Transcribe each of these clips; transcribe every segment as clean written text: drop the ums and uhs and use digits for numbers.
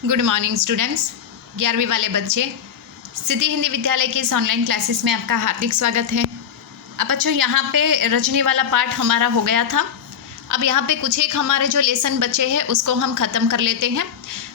Good morning students. 11वीं वाले बच्चे, सिद्धि हिंदी विद्यालय की इस ऑनलाइन क्लासेस में आपका हार्दिक स्वागत है। अब बच्चों, यहाँ पे रजनी वाला पार्ट हमारा हो गया था। अब यहाँ पे कुछ एक हमारे जो लेसन बचे हैं उसको हम ख़त्म कर लेते हैं।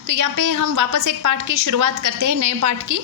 तो यहाँ पे हम वापस एक पार्ट की शुरुआत करते हैं, नए पार्ट की,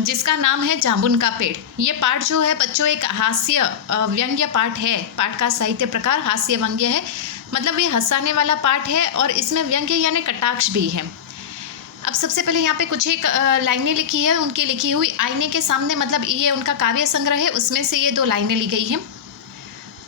जिसका नाम है जामुन का पेड़। ये पार्ट जो है बच्चों एक हास्य व्यंग्य पार्ट है। पार्ट का साहित्य प्रकार हास्य व्यंग्य है, मतलब ये हंसाने वाला पार्ट है और इसमें व्यंग्य यानी कटाक्ष भी है। अब सबसे पहले यहाँ पे कुछ एक लाइनें लिखी है, उनकी लिखी हुई आईने के सामने, मतलब ये उनका काव्य संग्रह है, उसमें से ये 2 लाइनें ली गई हैं।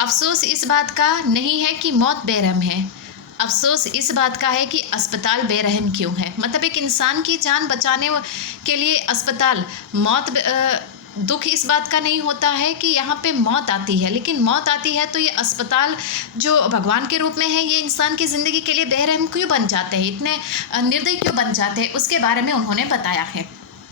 अफसोस इस बात का नहीं है कि मौत बेरहम है, अफसोस इस बात का है कि अस्पताल बेरहम क्यों है। मतलब एक इंसान की जान बचाने के लिए अस्पताल, मौत, दुख इस बात का नहीं होता है कि यहाँ पे मौत आती है, लेकिन मौत आती है तो ये अस्पताल जो भगवान के रूप में है, ये इंसान की ज़िंदगी के लिए बेरहम क्यों बन जाते हैं, इतने निर्दयी क्यों बन जाते हैं, उसके बारे में उन्होंने बताया है।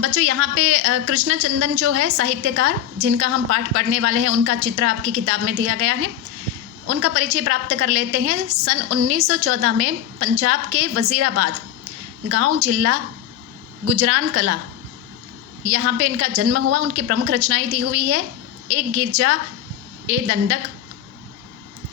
बच्चों, यहाँ पे कृष्णचंदन जो है साहित्यकार, जिनका हम पाठ पढ़ने वाले हैं, उनका चित्र आपकी किताब में दिया गया है। उनका परिचय प्राप्त कर लेते हैं। सन 1914 में पंजाब के वज़ीराबाद गाँव, जिला गुजरान कला, यहाँ पे इनका जन्म हुआ। उनकी प्रमुख रचनाएं दी हुई है, एक गिरजा ए दंडक,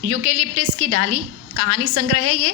यूकेलिप्टिस की डाली, कहानी संग्रह है ये,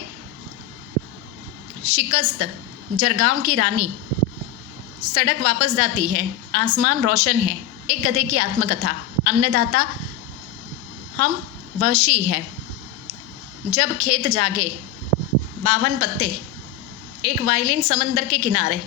शिकस्त, जरगांव की रानी, सड़क वापस जाती है, आसमान रोशन है, एक गधे की आत्मकथा, अन्नदाता हम वहशी है, जब खेत जागे, 52 पत्ते, एक वायलिन समंदर के किनारे,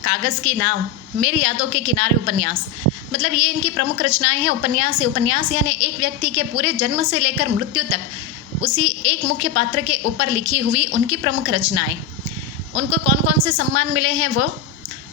कागज़ की नाव, मेरी यादों के किनारे उपन्यास। मतलब ये इनकी प्रमुख रचनाएं हैं। उपन्यास है, उपन्यास यानी एक व्यक्ति के पूरे जन्म से लेकर मृत्यु तक उसी एक मुख्य पात्र के ऊपर लिखी हुई उनकी प्रमुख रचनाएं। उनको कौन कौन से सम्मान मिले हैं, वो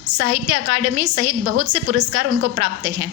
साहित्य अकादमी सहित बहुत से पुरस्कार उनको प्राप्त हैं।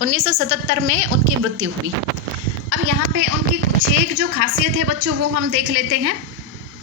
1977 में उनकी मृत्यु हुई। अब यहाँ पे उनकी कुछ एक जो खासियत है बच्चों, वो हम देख लेते हैं।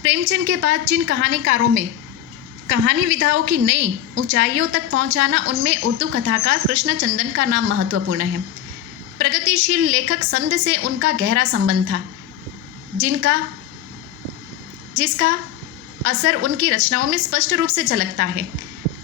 प्रेमचंद के बाद जिन कहानीकारों में कहानी विधाओं की नई ऊंचाइयों तक पहुंचाना, उनमें उर्दू कथाकार कृष्णचंदन का नाम महत्वपूर्ण है। प्रगतिशील लेखक संध से उनका गहरा संबंध था, जिसका असर उनकी रचनाओं में स्पष्ट रूप से झलकता है।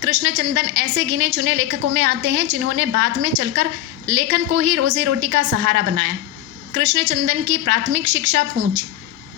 कृष्णचंदन ऐसे गिने चुने लेखकों में आते हैं जिन्होंने बाद में चलकर लेखन को ही रोजी रोटी का सहारा बनाया। कृष्णचंदन की प्राथमिक शिक्षा पूंछ,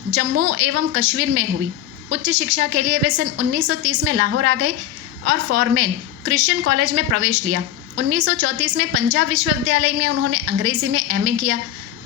जम्मू एवं कश्मीर में हुई। उच्च शिक्षा के लिए वे सन 1930 में लाहौर आ गए और फॉरमेन क्रिश्चियन कॉलेज में प्रवेश लिया। 1934 में पंजाब विश्वविद्यालय में उन्होंने अंग्रेजी में एमए किया।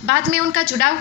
बाद में उनका जुड़ाव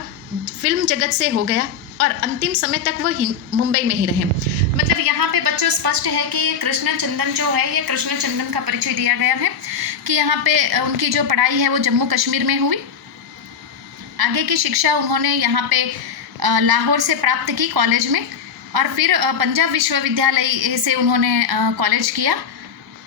फिल्म जगत से हो गया और अंतिम समय तक वो मुंबई में ही रहे। मतलब यहाँ पे बच्चों स्पष्ट है कि ये कृष्णचंदन जो है, ये कृष्णचंदन का परिचय दिया गया है कि यहाँ पे उनकी जो पढ़ाई है वो जम्मू कश्मीर में हुई। आगे की शिक्षा उन्होंने यहाँ पे लाहौर से प्राप्त की कॉलेज में, और फिर पंजाब विश्वविद्यालय से उन्होंने कॉलेज किया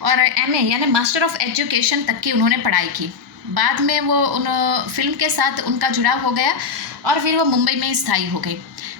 और एमए यानी मास्टर ऑफ एजुकेशन तक की उन्होंने पढ़ाई की। बाद में वो उन फिल्म के साथ उनका जुड़ाव हो गया और फिर वो मुंबई में स्थायी हो गई।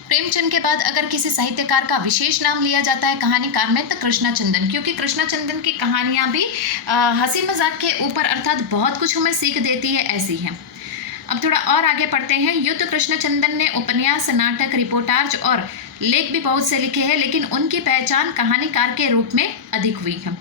प्रेमचंद के बाद अगर किसी साहित्यकार का विशेष नाम लिया जाता है कहानीकार में, तो कृष्णचंदन, क्योंकि कृष्णचंदन की कहानियाँ भी हंसी मजाक के ऊपर, अर्थात बहुत कुछ हमें सीख देती है, ऐसी हैं। अब थोड़ा और आगे पढ़ते हैं। युद्ध कृष्णचंदन ने उपन्यास, नाटक, रिपोर्टाज और लेख भी बहुत से लिखे हैं, लेकिन उनकी पहचान कहानीकार के रूप में अधिक हुई है।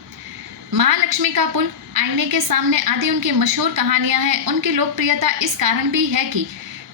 महालक्ष्मी का पुल, आईने के सामने आदि उनकी मशहूर कहानियां हैं। उनकी लोकप्रियता इस कारण भी है कि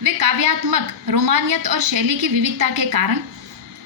वे काव्यात्मक रोमानियत और शैली की विविधता के कारण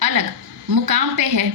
अलग मुकाम पे है।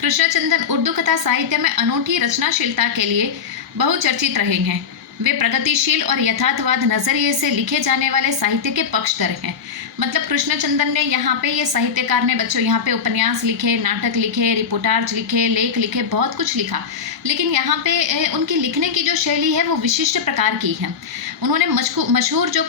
कृष्णचंदन उर्दू कथा साहित्य में अनूठी रचनाशीलता के लिए बहुचर्चित रहे हैं। वे प्रगतिशील और यथार्थवाद नज़रिए से लिखे जाने वाले साहित्य के पक्षधर हैं। मतलब कृष्णचंदन ने यहाँ पे, ये साहित्यकार ने बच्चों यहाँ पे उपन्यास लिखे, नाटक लिखे, रिपोर्टाज लिखे, लेख लिखे, बहुत कुछ लिखा, लेकिन यहाँ पे उनकी लिखने की जो शैली है वो विशिष्ट प्रकार की है। उन्होंने मशहूर जो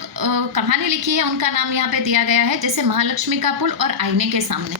कहानी लिखी है उनका नाम यहाँ पे दिया गया है, जैसे महालक्ष्मी का पुल और आईने के सामने।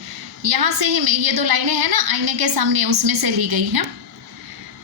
यहाँ से ही ये 2 लाइनें हैं ना, आईने के सामने, उसमें से ली गई हैं।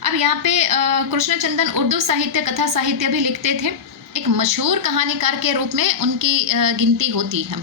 अब यहाँ पे कृष्णचंदन उर्दू साहित्य, कथा साहित्य भी लिखते थे। एक मशहूर कहानीकार के रूप में उनकी गिनती होती है।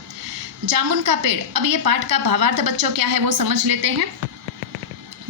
जामुन का पेड़, अब ये पाठ का भावार्थ बच्चों क्या है वो समझ लेते हैं।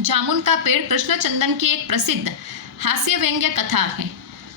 जामुन का पेड़ कृष्णचंदन की एक प्रसिद्ध हास्य व्यंग्य कथा है।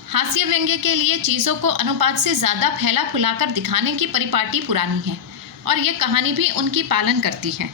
हास्य व्यंग्य के लिए चीज़ों को अनुपात से ज़्यादा फैला फुलाकर दिखाने की परिपाटी पुरानी है और ये कहानी भी उनकी पालन करती है।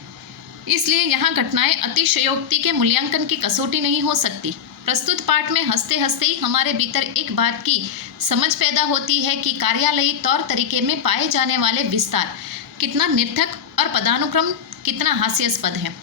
इसलिए यहाँ घटनाएं अतिशयोक्ति के मूल्यांकन की कसौटी नहीं हो सकती। प्रस्तुत पाठ में हंसते हंसते ही हमारे भीतर एक बात की समझ पैदा होती है कि कार्यालयी तौर तरीके में पाए जाने वाले विस्तार कितना निर्थक और पदानुक्रम कितना हास्यास्पद है।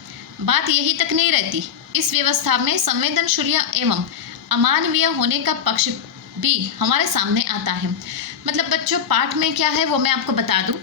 बात यही तक नहीं रहती, इस व्यवस्था में संवेदनशील एवं अमानवीय होने का पक्ष भी हमारे सामने आता है। मतलब बच्चों, पाठ में क्या है वो मैं आपको बता दूं।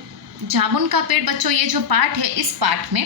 जामुन का पेड़, बच्चों ये जो पाठ है, इस पाठ में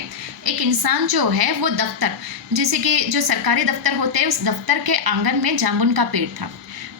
एक इंसान जो है वो दफ्तर, जैसे कि जो सरकारी दफ्तर होते हैं, उस दफ्तर के आंगन में जामुन का पेड़ था।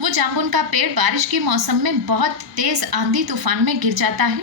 वो जामुन का पेड़ बारिश के मौसम में बहुत तेज़ आंधी तूफान में गिर जाता है।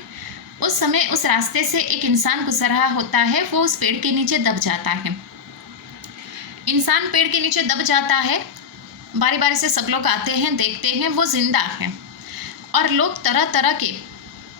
उस समय उस रास्ते से एक इंसान गुजर रहा होता है, वो उस पेड़ के नीचे दब जाता है। इंसान पेड़ के नीचे दब जाता है, बारी बारी से सब लोग आते हैं, देखते हैं, वो जिंदा है और लोग तरह तरह के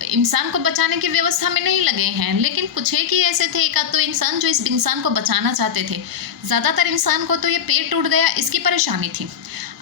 इंसान को बचाने की व्यवस्था में नहीं लगे हैं, लेकिन कुछ एक ही ऐसे थे, एक आध तो इंसान जो इस इंसान को बचाना चाहते थे। ज़्यादातर इंसान को तो ये पेड़ टूट गया इसकी परेशानी थी।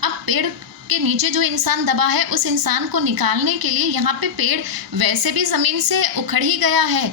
अब पेड़ के नीचे जो इंसान दबा है, उस इंसान को निकालने के लिए यहाँ पे पेड़ वैसे भी ज़मीन से उखड़ ही गया है,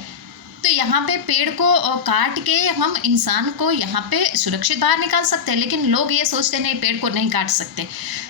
तो यहाँ पे पेड़ को काट के हम इंसान को यहाँ पे सुरक्षित बाहर निकाल सकते हैं। लेकिन लोग ये सोचते नहीं, पेड़ को नहीं काट सकते।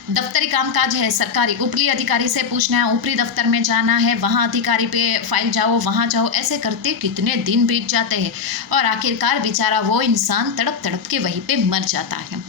दफ्तरी कामकाज है, सरकारी ऊपरी अधिकारी से पूछना है, ऊपरी दफ्तर में जाना है, वहाँ अधिकारी पे फाइल जाओ, वहाँ जाओ, ऐसे करते कितने दिन बीत जाते हैं और आखिरकार बेचारा वो इंसान तड़प तड़प के वहीं पे मर जाता है।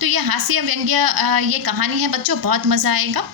तो ये हास्य व्यंग्य ये कहानी है बच्चों, बहुत मज़ा आएगा।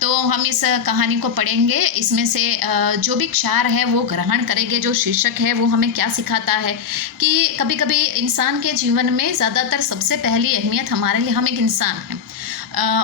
तो हम इस कहानी को पढ़ेंगे, इसमें से जो भी क्षार है वो ग्रहण करेंगे। जो शीर्षक है वो हमें क्या सिखाता है कि कभी कभी इंसान के जीवन में ज़्यादातर सबसे पहली अहमियत हमारे लिए, हम एक इंसान हैं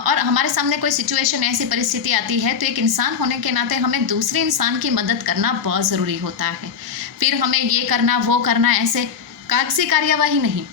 और हमारे सामने कोई सिचुएशन, ऐसी परिस्थिति आती है तो एक इंसान होने के नाते हमें दूसरे इंसान की मदद करना बहुत ज़रूरी होता है। फिर हमें ये करना वो करना, ऐसे कागजी कार्यवाही नहीं।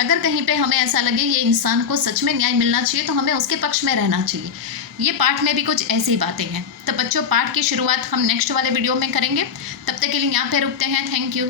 अगर कहीं पे हमें ऐसा लगे ये इंसान को सच में न्याय मिलना चाहिए तो हमें उसके पक्ष में रहना चाहिए। ये पाठ में भी कुछ ऐसी बातें हैं। तो बच्चों, पाठ की शुरुआत हम नेक्स्ट वाले वीडियो में करेंगे। तब तक के लिए यहाँ पे रुकते हैं। Thank you.